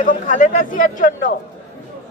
বেগম খালেদা জিয়ার জন্য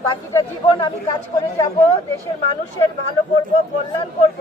বাকিটা জীবন আমি কাজ করে যাব, দেশের মানুষের ভালো করব, কল্যাণ করব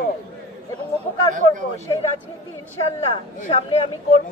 এবং উপকার করব। সেই রাজনীতি ইনশাআল্লাহ সামনে আমি করব।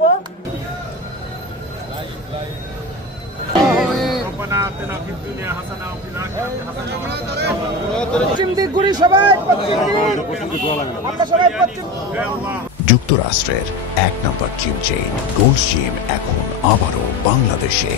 যুক্তরাষ্ট্রের ১ নম্বর জিম চেইন গোল্ড জিম এখন আবারও বাংলাদেশে।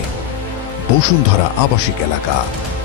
বসুন্ধরা আবাসিক এলাকা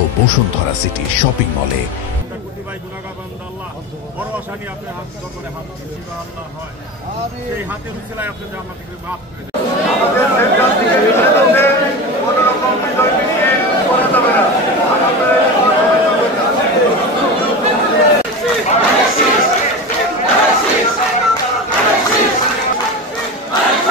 ও বসুন্ধরা সিটি শপিং মলে।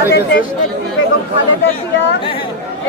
আমাদের দেশনেত্রী বেগম খালেদা জিয়া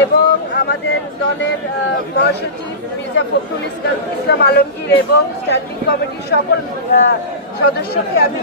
এবং আমাদের দলের মহাসচিব মির্জা ফখরুল ইসলাম আলমগীর এবং স্ট্যান্ডিং কমিটির সকল সদস্যকে আমি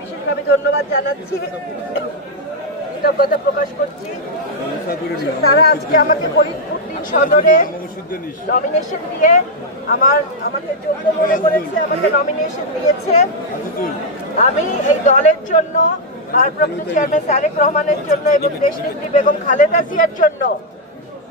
বিশেষভাবে ধন্যবাদ জানাচ্ছি, কৃতজ্ঞতা প্রকাশ করছি। তারা আজকে আমাকে ফরিদপুর ৩ সদরে নমিনেশন দিয়ে আমাকে যোগ্য মনে করেছে, আমাকে নমিনেশন দিয়েছে। আমি এই দলের জন্য, ভারপ্রাপ্ত চেয়ারম্যান তারেক রহমানের জন্য এবং দেশনেত্রী বেগম খালেদা জিয়ার জন্য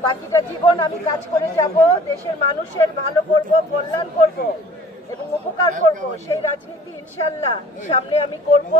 বাকিটা জীবন আমি কাজ করে যাব, দেশের মানুষের ভালো করব, কল্যাণ করব এবং উপকার করব। সেই রাজনীতি ইনশাআল্লাহ সামনে আমি করব।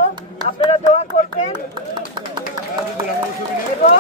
আপনারা দোয়া করবেন। এবং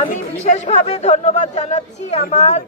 আমি বিশেষভাবে ধন্যবাদ জানাচ্ছি আমার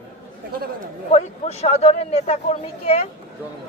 ফরিদপুর সদরের নেতাকর্মীকে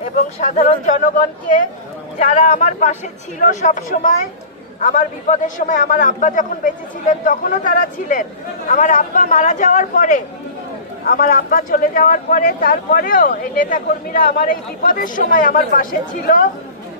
এবং সাধারণ জনগণকে, যারা আমার পাশে ছিল সব সময়। আমার বিপদের সময় আমার আব্বা যখন বেঁচে ছিলেন তখনও তারা ছিলেন। আমার আব্বা মারা যাওয়ার পরে, আমার আব্বা চলে যাওয়ার পরে, তারপরেও এই নেতাকর্মীরা আমার এই বিপদের সময় আমার পাশে ছিল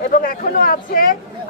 এবং এখনো আছে।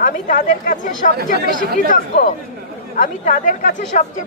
আমি তাদের কাছে সবচেয়ে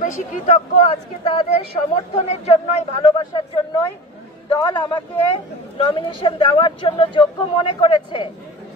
বেশি কৃতজ্ঞ। আজকে তাদের সমর্থনের জন্যই, ভালোবাসার জন্যই দল আমাকে নমিনেশন দেওয়ার জন্য যোগ্য মনে করেছে।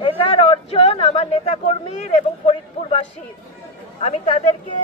এটার অর্জন আমার নেতাকর্মীর এবং ফরিদপুরবাসীর। আমি তাদেরকে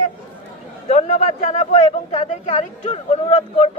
ধন্যবাদ জানাবো এবং তাদেরকে আরেকটু অনুরোধ করব,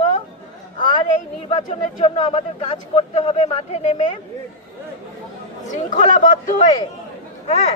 আর এই নির্বাচনের জন্য আমাদের কাজ করতে হবে মাঠে নেমে, শৃঙ্খলাবদ্ধ হয়ে। হ্যাঁ,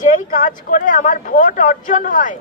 যেই কাজ করে আমার ভোট অর্জন হয়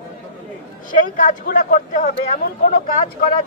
সেই কাজগুলো করতে হবে। এমন কোনো কাজ করা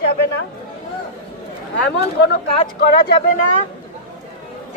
যাবে না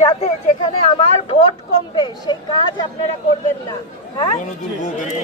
যাতে যেখানে আমার ভোট কমবে সেই কাজ আপনারা করবেন না। হ্যাঁ,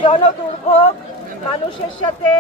জনদুর্ভোগ, মানুষের সাথে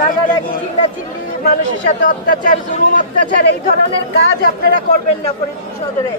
রাগারাগি, চিল্লাচিল্লি, মানুষের সাথে অত্যাচার, জুলুম অত্যাচার, এই ধরনের কাজ আপনারা করবেন না ফরিদপুর সদরে।